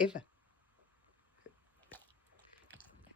Ava,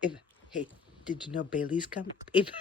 Ava, hey, did you know Bailey's coming? Ava,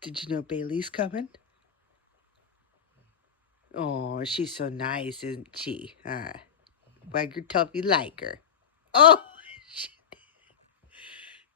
did you know Bailey's coming? Oh, she's so nice, isn't she? Wag your tail if you like her. Oh,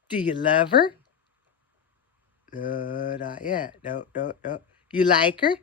do you love her? Not yet. No, no, no. You like her?